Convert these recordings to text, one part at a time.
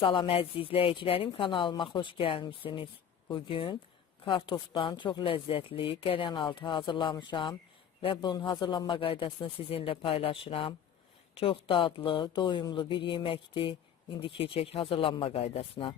Salam əziz izləyicilərim, kanalıma xoş gəlmişsiniz. Bugün kartofdan çox ləzzətli qəlyan altı hazırlamışam və bunun hazırlanma qaydasını sizinlə paylaşıram. Çox dadlı, doyumlu bir yeməkdir. İndi keçək hazırlanma qaydasına.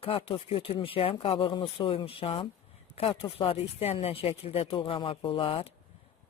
Kartof götürmüşəm, qabığını soymuşam. Kartofları istənilən şəkildə doğramaq olar.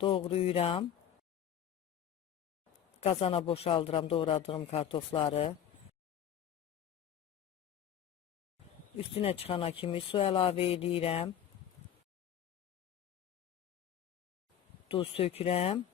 Doğrayıram. Qazana boşaldıram doğradığım kartofları. Üstünə çıxana kimi su əlavə edirəm. Duz sökürəm.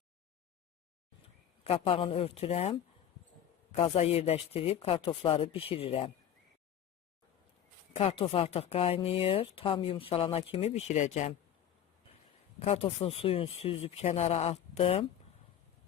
Qapağını örtürəm. Qaza yerləşdirib kartofları bişirirəm. Kartof artıq qaynayır. Tam yumşalana kimi bişirəcəm. Kartofun suyunu süzüb kənara atdım.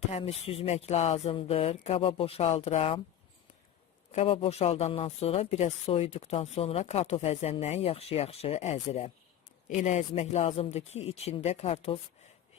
Təmiz süzmək lazımdır. Qaba boşaldıram. Qaba boşaldandan sonra biraz soyuduqdan sonra kartof əzəndən yaxşı-yaxşı əzirəm. Elə əzmək lazımdır ki, içində kartof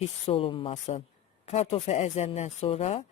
hiss olunmasın. Kartofu əzəndən sonra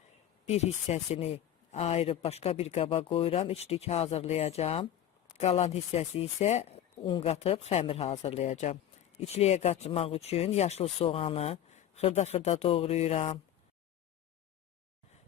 bir hissəsini ayırıb başqa bir qaba qoyuram. İçlik hazırlayacağım. Qalan hissəsi isə un qatıb xəmir hazırlayacağım. İçliyə qatmaq üçün yaşlı soğanı xırda-xırda doğrayıram.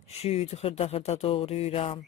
Şüyüdü xırda-xırda doğrayıram.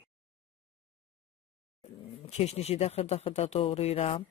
Keşnişi də xırda-xırda doğrayıram.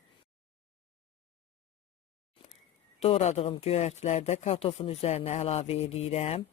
Doğradığım göyərtilərdə kartofun üzərinə əlavə edirəm.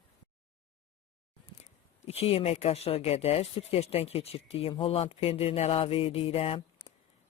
2 yemək qaşığı qədər süzgəcdən keçirdiyim Holland pendirini əlavə edirəm.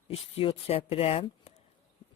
İstiyot səpirəm.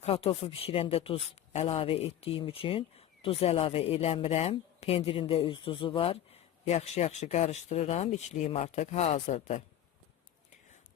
Kartofu bişirəndə duz əlavə etdiyim üçün duz əlavə eləmirəm. Pendirində öz duzu var. Yaxşı-yaxşı qarışdırıram. İçliyim artıq hazırdır.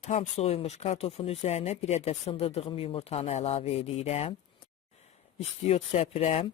Tam soymuş kartofun üzərinə bir ədəd sındırdığım yumurtanı əlavə edirəm. İstiyot səpirəm.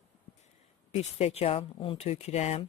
1 stəkan un tökürəm.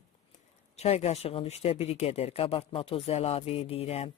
Çay qaşığının 1/3 qədər qabartma tozu əlavə edirəm.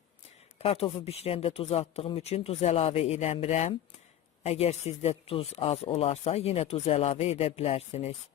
Kartofu bişirəndə duz atdığım üçün duz əlavə eləmirəm. Əgər sizdə duz az olarsa, yenə duz əlavə edə bilərsiniz.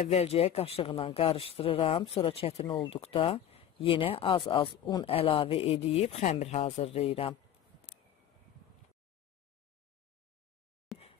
Əvvəlcə qaşıqla qarışdırıram. Sonra çətin olduqda yenə az-az un əlavə edib xəmir hazırlayıram.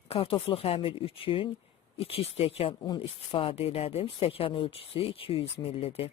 Kartoflu xəmir üçün 2 stəkan un istifadə elədim. Stəkan ölçüsü 200 ml-dir.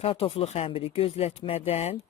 Kartoflu xəmiri gözlətmədən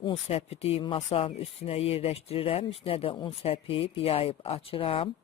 un səpdiyim masanın üstünə yerləşdirirəm. Üstünə də un səpib yayıb açıram.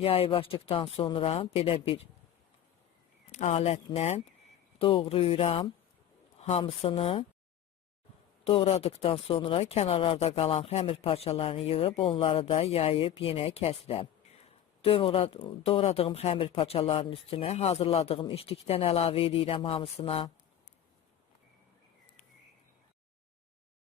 Yayıb açdıqdan sonra belə bir alətlə doğrayıram hamısını. Doğradıqdan sonra kənarlarda qalan xəmir parçalarını yığıb onları da yayıb yenə kəsirəm. Doğradığım xəmir parçalarının üstünə hazırladığım içlikdən əlavə edirəm hamısına.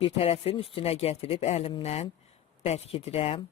Bir tərəfin üstünə gətirib əlimlə bərkidirəm.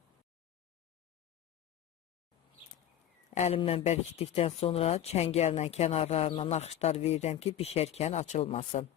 Əlimlə bərkitdikdən sonra çəngəllə kənarlarına naxışlar verirəm ki, bişərkən açılmasın.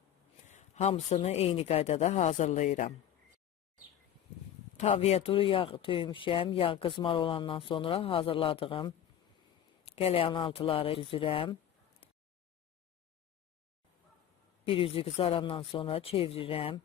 Hamısını eyni qaydada hazırlayıram. Tavaya duru yağ töymüşəm. Yağ qızmar olandan sonra hazırladığım qəlyan altıları düzürəm. Bir üzü qızarandan sonra çevirirəm.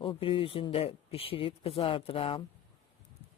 O biri üzünü də bişirib qızardıram.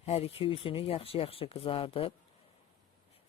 Hər iki üzünü yaxşı-yaxşı qızardıb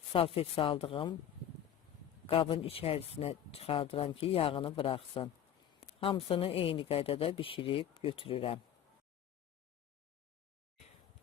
salfet saldığım qabın içərisinə çıxardıram ki, yağını bıraxsın. Hamısını eyni qaydada bişirib götürürəm.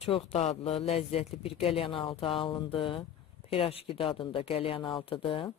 Çox dadlı, ləzzətli bir qəlyan altı alındı. Piraşki dadında qəlyan altıdır.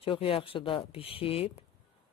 Çox yaxşı da bişib.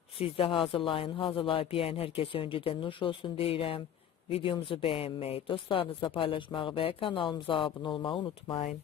Siz də hazırlayın. Hazırlayıb yeyən hər kəsə öncədən nuş olsun deyirəm. Videomuzu bəyənməyi, dostlarınızla paylaşmağı və kanalımıza abunə olmağı unutmayın.